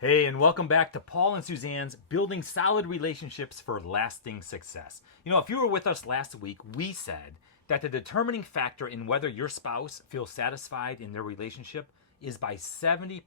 Hey, and welcome back to Paul and Suzanne's Building Solid Relationships for Lasting Success. If you were with us last week, we said that the determining factor in whether your spouse feels satisfied in their relationship is by 70%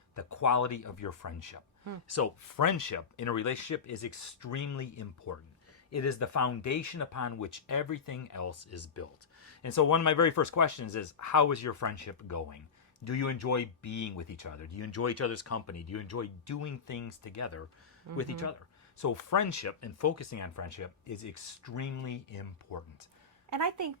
the quality of your friendship. So, friendship in a relationship is extremely important. It is the foundation upon which everything else is built. And so, one of my very first questions is, how is your friendship going? Do you enjoy being with each other? Do you enjoy each other's company? Do you enjoy doing things together with each other? So, friendship and focusing on friendship is extremely important. And I think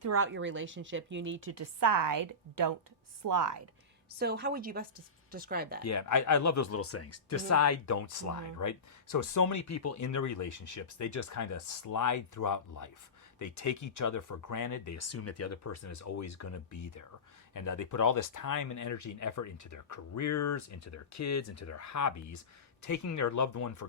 throughout your relationship, you need to decide, don't slide. So, how would you best describe that? Yeah, I love those little sayings. Decide, don't slide, right? So many people in their relationships, they just kind of slide throughout life. They take each other for granted. They assume that the other person is always going to be there. And they put all this time and energy and effort into their careers, into their kids, into their hobbies, taking their loved one for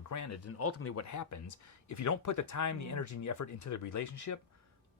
granted. And ultimately, what happens, if you don't put the time, the energy, and the effort into the relationship,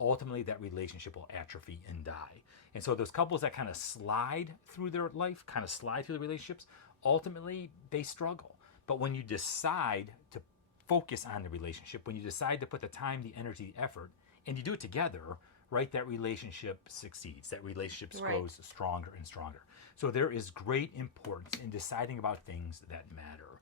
ultimately that relationship will atrophy and die. And so those couples that kind of slide through their life, kind of slide through the relationships, ultimately they struggle. But when you decide to focus on the relationship, when you decide to put the time, the energy, the effort, and you do it together, right, that relationship succeeds. That relationship grows stronger and stronger. So there is great importance in deciding about things that matter.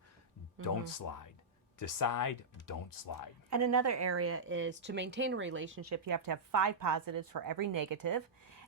Don't slide. Decide, don't slide. And another area is to maintain a relationship, you have to have 5 positives for every negative.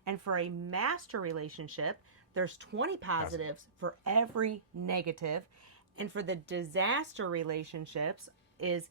And for a master relationship, there's 20 positives for every negative. And for the disaster relationships is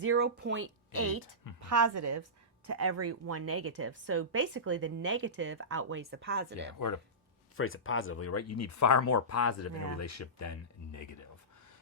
0.8 positives to every 1 negative. So basically the negative outweighs the positive. Yeah, or to phrase it positively, right? You need far more positive in a relationship than negative.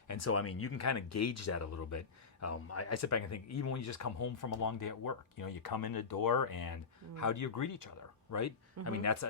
And so, you can kind of gauge that a little bit. I sit back and think, even when you just come home from a long day at work, you come in the door and how do you greet each other, right?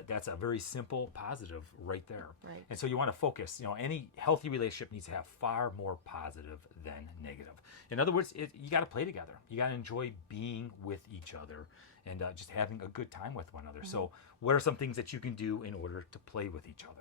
That's a very simple positive right there. Right. And so you want to focus. Any healthy relationship needs to have far more positive than negative. In other words, you got to play together. You got to enjoy being with each other and just having a good time with one another. So what are some things that you can do in order to play with each other?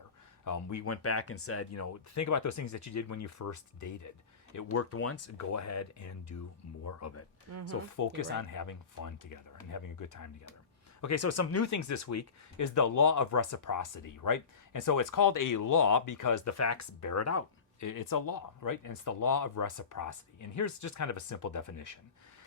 We went back and said, think about those things that you did when you first dated. It worked once, go ahead and do more of it. So focus on having fun together and having a good time together. Okay, so some new things this week is the law of reciprocity, right? And so it's called a law because the facts bear it out. It's a law, right? And it's the law of reciprocity. And here's just kind of a simple definition.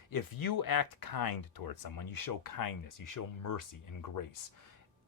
If you act kind towards someone, you show kindness, you show mercy and grace,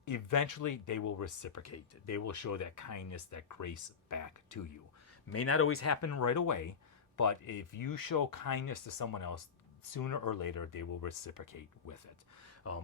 eventually they will reciprocate. They will show that kindness, that grace back to you. May not always happen right away, but if you show kindness to someone else, sooner or later they will reciprocate with it.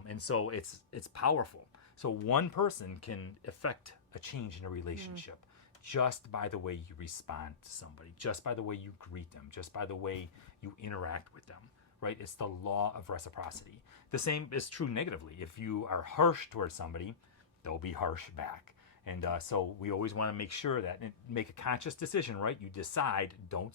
And so it's powerful. So one person can affect a change in a relationship just by the way you respond to somebody, just by the way you greet them, just by the way you interact with them. Right? It's the law of reciprocity. The same is true negatively. If you are harsh towards somebody, they'll be harsh back. And so we always want to make sure that, and make a conscious decision, right? You decide, don't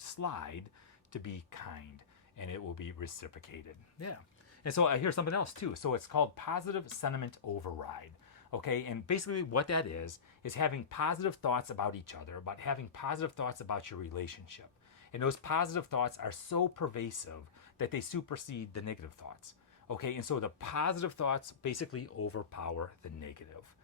slide, to be kind, and it will be reciprocated. Yeah. And so here's something else too. So it's called positive sentiment override. Okay, and basically what that is having positive thoughts about each other, about having positive thoughts about your relationship. And those positive thoughts are so pervasive that they supersede the negative thoughts. Okay, and so the positive thoughts basically overpower the negative.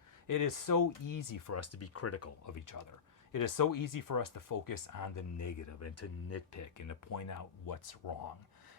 It is so easy for us to be critical of each other. It is so easy for us to focus on the negative and to nitpick and to point out what's wrong.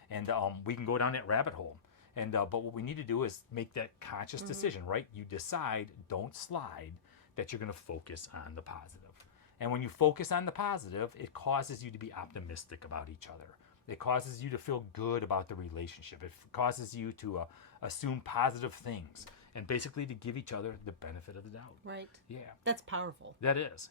And we can go down that rabbit hole. And but what we need to do is make that conscious decision, right? You decide, don't slide, that you're going to focus on the positive. And when you focus on the positive, it causes you to be optimistic about each other. It causes you to feel good about the relationship. It causes you to assume positive things and basically to give each other the benefit of the doubt. Right. Yeah. That's powerful. That is.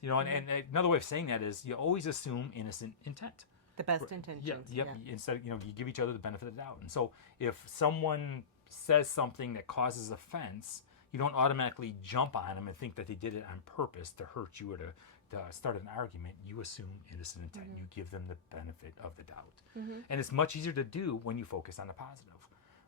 And another way of saying that is you always assume innocent intent. The best intentions. Yep. Instead, you give each other the benefit of the doubt. And so if someone says something that causes offense, you don't automatically jump on them and think that they did it on purpose to hurt you or to start an argument. You assume innocent intent. You give them the benefit of the doubt. And it's much easier to do when you focus on the positive.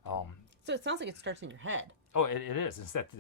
So it sounds like it starts in your head. Oh, it is. It's that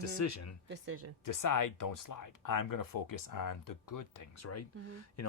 decision. Decision. Decide, don't slide. I'm going to focus on the good things, right?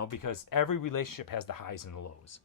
Because every relationship has the highs and the lows.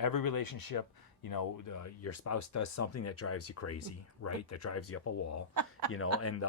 Every relationship, your spouse does something that drives you crazy, right? That drives you up a wall, and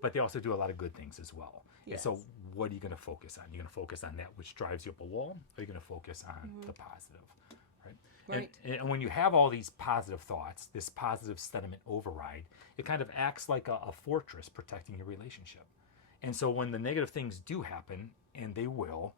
but they also do a lot of good things as well. Yes. And so what are you going to focus on? You're going to focus on that which drives you up a wall, or are you going to focus on the positive, right? Right. And when you have all these positive thoughts, this positive sentiment override, it kind of acts like a fortress protecting your relationship. And so when the negative things do happen, and they will,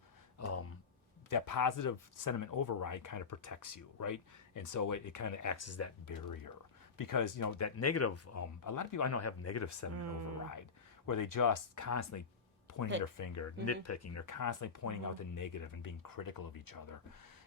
that positive sentiment override kind of protects you, right? And so it kind of acts as that barrier. Because, that negative, a lot of people I know have negative sentiment override, where they just constantly pointing their finger, nitpicking. They're constantly pointing out the negative and being critical of each other.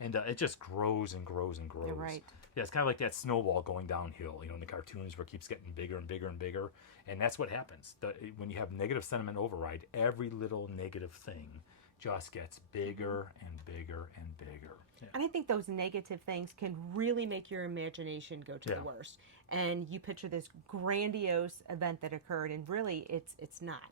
And it just grows and grows and grows. You're right. Yeah, it's kind of like that snowball going downhill, in the cartoons where it keeps getting bigger and bigger and bigger. And that's what happens. When you have negative sentiment override, every little negative thing just gets bigger and bigger and bigger. Yeah. And I think those negative things can really make your imagination go to the worst. And you picture this grandiose event that occurred, and really it's not.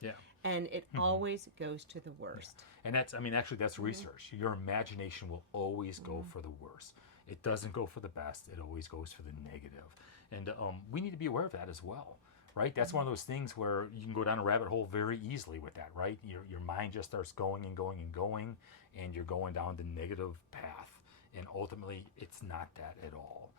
Yeah. And it always goes to the worst. Yeah. And that's research. Your imagination will always go for the worst. It doesn't go for the best. It always goes for the negative. And we need to be aware of that as well. Right? That's one of those things where you can go down a rabbit hole very easily with that, right? Your mind just starts going and going and going, and you're going down the negative path. And ultimately, it's not that at all.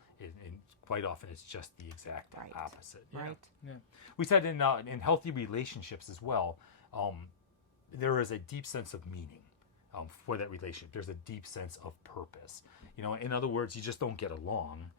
And quite often, it's just the exact opposite. Yeah. Right. Yeah. We said in healthy relationships as well, there is a deep sense of meaning for that relationship. There's a deep sense of purpose. In other words, you just don't get along,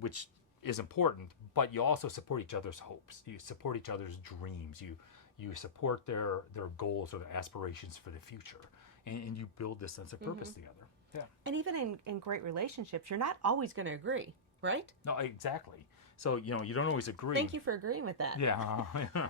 which is important, but you also support each other's hopes. You support each other's dreams. You support their goals or their aspirations for the future, and you build this sense of purpose together. Yeah. And even in great relationships, you're not always going to agree, right? No, exactly. So you don't always agree. Thank you for agreeing with that. Yeah. Yeah.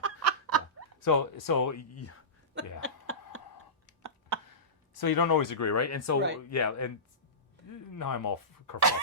So yeah. So you don't always agree, right? And so and now I'm all kerfuffled.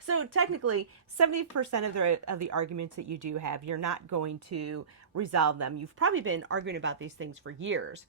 So technically, 70% of the arguments that you do have, you're not going to resolve them. You've probably been arguing about these things for years.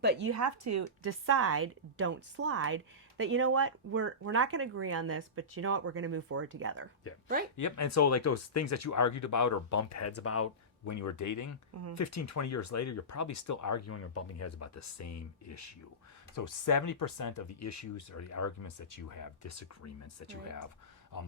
But you have to decide, don't slide, that you know what, we're not going to agree on this, but you know what, we're going to move forward together. Yeah. Right? Yep. And so like those things that you argued about or bumped heads about when you were dating, 15, 20 years later, you're probably still arguing or bumping heads about the same issue. So 70% of the issues or the arguments that you have, disagreements that you have,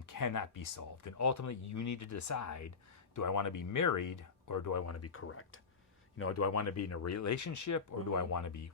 cannot be solved. And ultimately, you need to decide, do I want to be married or do I want to be correct? Do I want to be in a relationship or do I want to be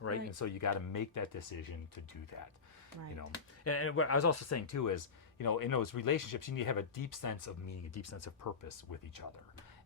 right? And so you got to make that decision to do that. Right. And what I was also saying too is, in those relationships, you need to have a deep sense of meaning, a deep sense of purpose with each other.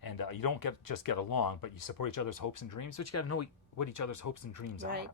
And you don't just get along, but you support each other's hopes and dreams, but you got to know what each other's hopes and dreams are.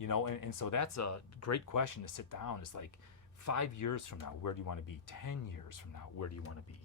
And so that's a great question to sit down. It's like, 5 years from now, where do you want to be? 10 years from now, where do you want to be?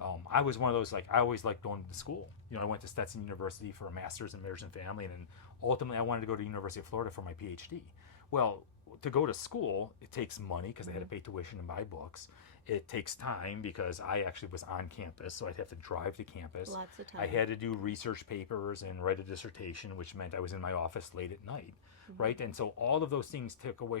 I was one of those, I always liked going to school. I went to Stetson University for a master's in marriage and family, and then ultimately I wanted to go to the University of Florida for my PhD. Well, to go to school, it takes money because I had to pay tuition and buy books. It takes time because I actually was on campus, so I'd have to drive to campus. Lots of time. I had to do research papers and write a dissertation, which meant I was in my office late at night, right? And so all of those things took away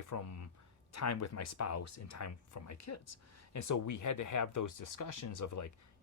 from time with my spouse and time from my kids. And so we had to have those discussions of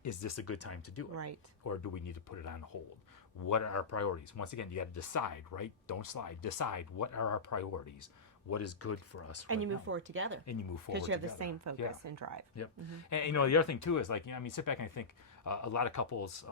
is this a good time to do it? Right. Or do we need to put it on hold? What are our priorities? Once again, you got to decide, right? Don't slide. Decide what are our priorities? What is good for us? And you move forward together. And you move forward because you have together. the same focus and drive. Yep. And the other thing too is sit back and I think a lot of couples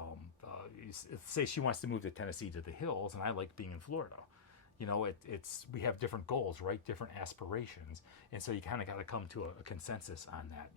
say she wants to move to Tennessee to the hills, and I like being in Florida. We have different goals, right? Different aspirations. And so you kind of got to come to a consensus on that,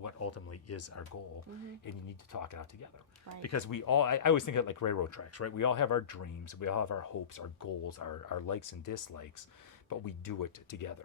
what ultimately is our goal, and you need to talk it out together. Right. Because I always think of it like railroad tracks, right? We all have our dreams, we all have our hopes, our goals, our likes and dislikes, but we do it together.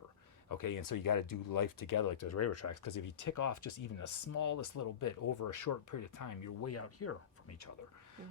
Okay, and so you got to do life together like those railroad tracks, because if you tick off just even the smallest little bit over a short period of time, you're way out here from each other.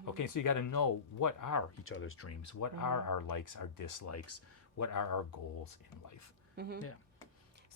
Okay, so you got to know what are each other's dreams, what are our likes, our dislikes, what are our goals in life. Yeah.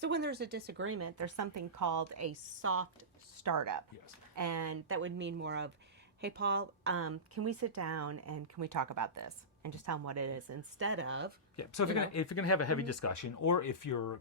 So when there's a disagreement, there's something called a soft startup. Yes. And that would mean more of, hey, Paul, can we sit down and can we talk about this? And just tell them what it is instead of... Yeah. So if you're gonna have a heavy discussion, or if you're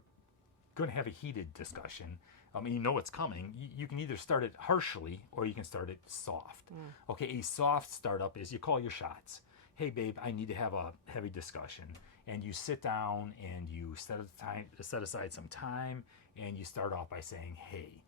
going to have a heated discussion, and you know it's coming, you can either start it harshly or you can start it soft. Okay, a soft startup is you call your shots. Hey, babe, I need to have a heavy discussion. And you sit down and you set aside some time, and you start off by saying, hey,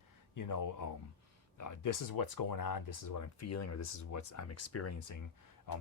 this is what's going on, this is what I'm feeling, or this is what I'm experiencing.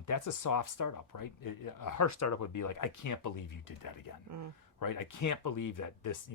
That's a soft startup, right? A harsh startup would be like, I can't believe you did that again, right? I can't believe that this,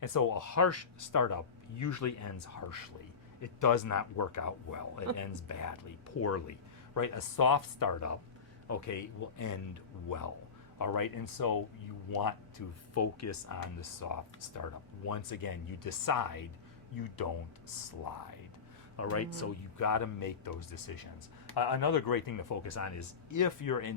And so a harsh startup usually ends harshly. It does not work out well. It ends badly, poorly, right? A soft startup, okay, will end well, all right? And so you want to focus on the soft startup. Once again, you decide, you don't slide, all right? So you got to make those decisions. Another great thing to focus on is if you're in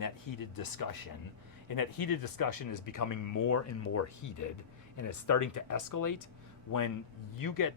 that heated discussion, and that heated discussion is becoming more and more heated, and it's starting to escalate, when you get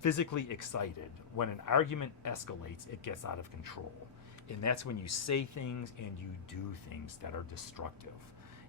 physically excited, when an argument escalates, it gets out of control. And that's when you say things and you do things that are destructive.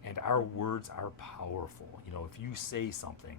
And our words are powerful. If you say something,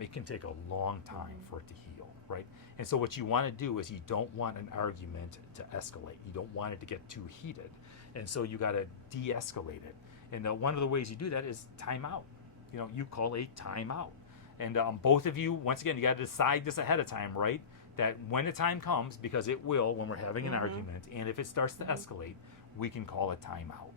it can take a long time for it to heal, right? And so what you want to do is you don't want an argument to escalate. You don't want it to get too heated. And so you got to de-escalate it. And one of the ways you do that is time out. You call a timeout. And both of you, once again, you got to decide this ahead of time, right? That when the time comes, because it will when we're having an argument, and if it starts to escalate, we can call a timeout.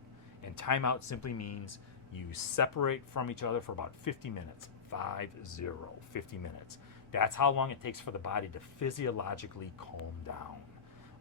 And timeout simply means you separate from each other for about 50 minutes. 50 minutes. That's how long it takes for the body to physiologically calm down.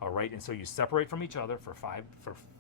All right? And so you separate from each other for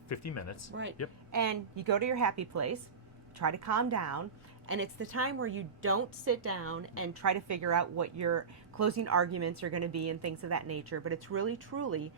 50 minutes. Right. Yep. And you go to your happy place, try to calm down, and it's the time where you don't sit down and try to figure out what your closing arguments are going to be and things of that nature, but it's really, truly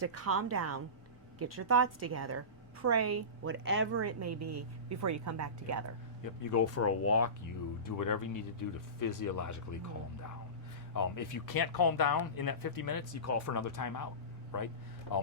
to calm down, get your thoughts together, pray, whatever it may be, before you come back together. Yep. You go for a walk, you do whatever you need to do to physiologically calm down. If you can't calm down in that 50 minutes, you call for another timeout, right?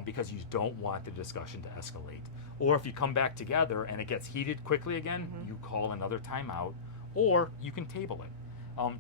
Because you don't want the discussion to escalate. Or if you come back together and it gets heated quickly again, you call another timeout, or you can table it.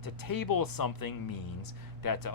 To table something means that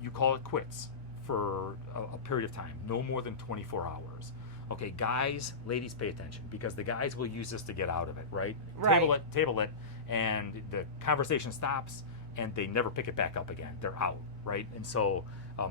you call it quits for a period of time, no more than 24 hours. Okay, guys, ladies, pay attention, because the guys will use this to get out of it, right? Right. Table it, and the conversation stops, and they never pick it back up again. They're out, right? And so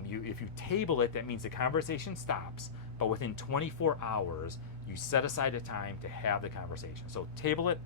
if you table it, that means the conversation stops, but within 24 hours, you set aside a time to have the conversation. So table it.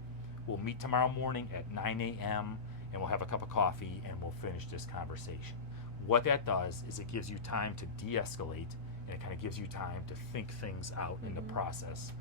We'll meet tomorrow morning at 9 a.m., and we'll have a cup of coffee, and we'll finish this conversation. What that does is it gives you time to de-escalate, and it kind of gives you time to think things out in the process,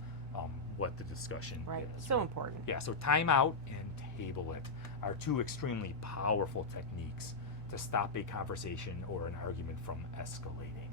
what the discussion is. So important. Yeah, so time out and table it are two extremely powerful techniques to stop a conversation or an argument from escalating,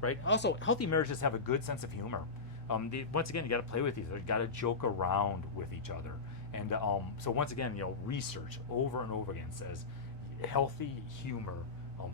right? Also, healthy marriages have a good sense of humor. Once again, you got to play with each other. You got to joke around with each other. And so once again, research over and over again says healthy humor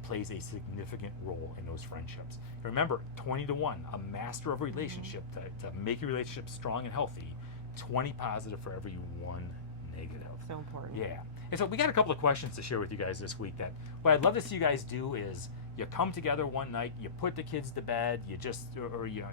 plays a significant role in those friendships. Remember, 20-1, a master of relationship, to make your relationship strong and healthy, 20 positive for every 1 negative. So important. Yeah. And so we got a couple of questions to share with you guys this week. That what I'd love to see you guys do is you come together one night, you put the kids to bed,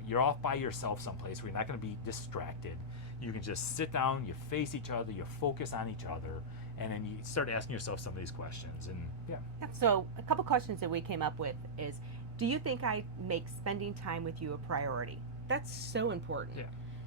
you're off by yourself someplace where you're not going to be distracted. You can just sit down, you face each other, you focus on each other, and then you start asking yourself some of these questions. And yeah. So a couple questions that we came up with is, do you think I make spending time with you a priority? That's so important. Yeah.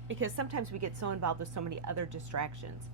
Because sometimes we get so involved with so many other distractions.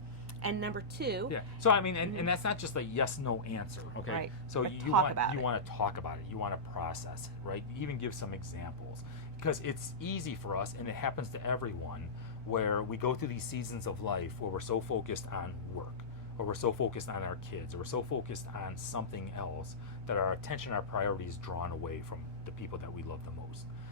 And number two. Yeah. So I mean, and that's not just a yes/no answer. Okay. Right. So But you talk want about you it. want to talk about it. You want to process it, right? Even give some examples, because it's easy for us, and it happens to everyone, where we go through these seasons of life where we're so focused on work, or we're so focused on our kids, or we're so focused on something else that our attention, our priority is drawn away from the people that we love the most.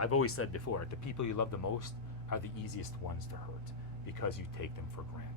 I've always said before, the people you love the most are the easiest ones to hurt, because you take them for granted.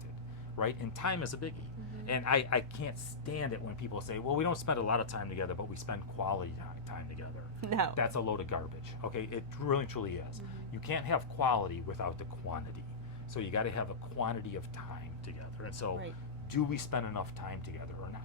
right? And time is a biggie. And I can't stand it when people say, well, we don't spend a lot of time together, but we spend quality time together. No. That's a load of garbage, okay? It really, truly is. You can't have quality without the quantity. So you got to have a quantity of time together. And so Right. do we spend enough time together or not?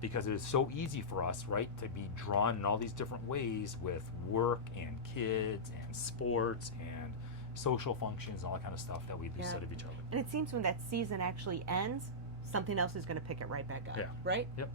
Because it is so easy for us, right, to be drawn in all these different ways with work and kids and sports and social functions and all that kind of stuff that we lose sight of each other. And it seems when that season actually ends, something else is going to pick it right back up. Yeah. Right? Yep.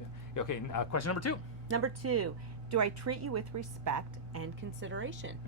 Yeah. Okay, question number 2. Number 2, do I treat you with respect and consideration?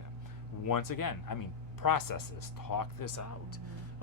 Once again, I mean, process this, talk this out.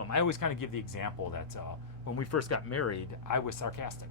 I always kind of give the example that when we first got married, I was sarcastic.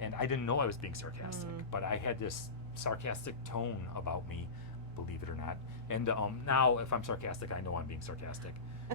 And I didn't know I was being sarcastic, but I had this sarcastic tone about me, believe it or not. And now, if I'm sarcastic, I know I'm being sarcastic.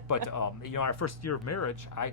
But our first year of marriage, I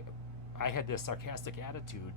had this sarcastic attitude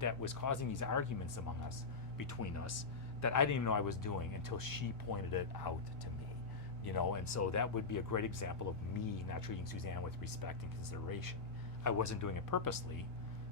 that was causing these arguments among us, between us, that I didn't even know I was doing until she pointed it out to me. And so that would be a great example of me not treating Suzanne with respect and consideration. I wasn't doing it purposely,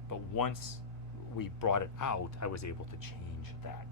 but once we brought it out, I was able to change that.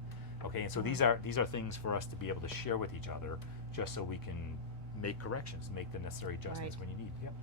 Okay, and so these are things for us to be able to share with each other, just so we can make corrections, make the necessary adjustments when you need. Yep.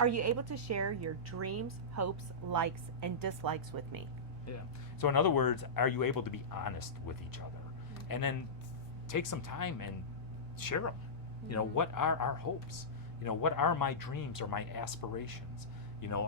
Are you able to share your dreams, hopes, likes, and dislikes with me? Yeah. So in other words, are you able to be honest with each other, and then take some time and share them? What are our hopes? What are my dreams or my aspirations?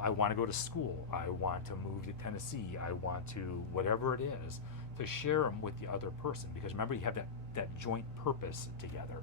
I want to go to school. I want to move to Tennessee. I want to, whatever it is, to share them with the other person. Because remember, you have that joint purpose together.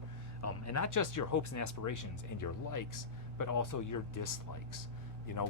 And not just your hopes and aspirations and your likes, but also your dislikes.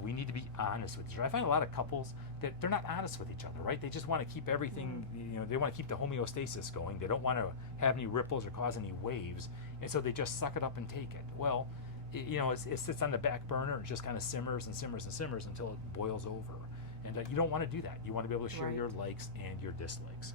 We need to be honest with each other. I find a lot of couples that they're not honest with each other, right? They just want to keep everything, they want to keep the homeostasis going. They don't want to have any ripples or cause any waves. And so they just suck it up and take it. Well, it sits on the back burner and just kind of simmers and simmers and simmers until it boils over. And you don't want to do that. You want to be able to share your likes and your dislikes.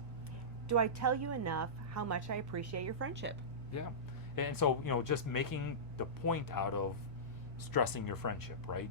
Do I tell you enough how much I appreciate your friendship? Yeah. And so, just making the point out of stressing your friendship, right?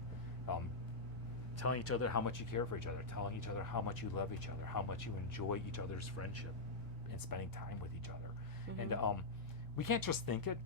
Telling each other how much you care for each other, telling each other how much you love each other, how much you enjoy each other's friendship and spending time with each other. And we can't just think it.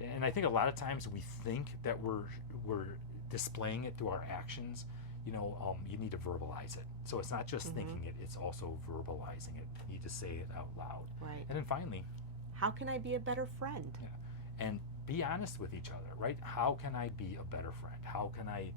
And I think a lot of times we think that we're displaying it through our actions. You need to verbalize it. So it's not just thinking it, it's also verbalizing it. You need to say it out loud. Right. And then finally, how can I be a better friend? Yeah. And be honest with each other, right? How can I be a better friend? How can I,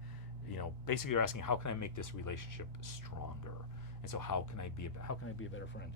basically you're asking, how can I make this relationship stronger? And so how can I be a better friend?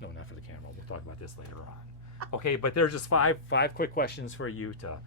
No, not for the camera. We'll talk about this later on. Okay, but there's just five quick questions for you to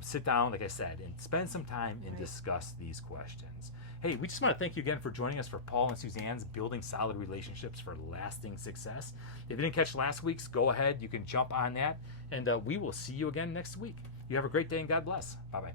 sit down, like I said, and spend some time and discuss these questions. Hey, we just want to thank you again for joining us for Paul and Suzanne's Building Solid Relationships for Lasting Success. If you didn't catch last week's, go ahead. You can jump on that, and we will see you again next week. You have a great day, and God bless. Bye-bye.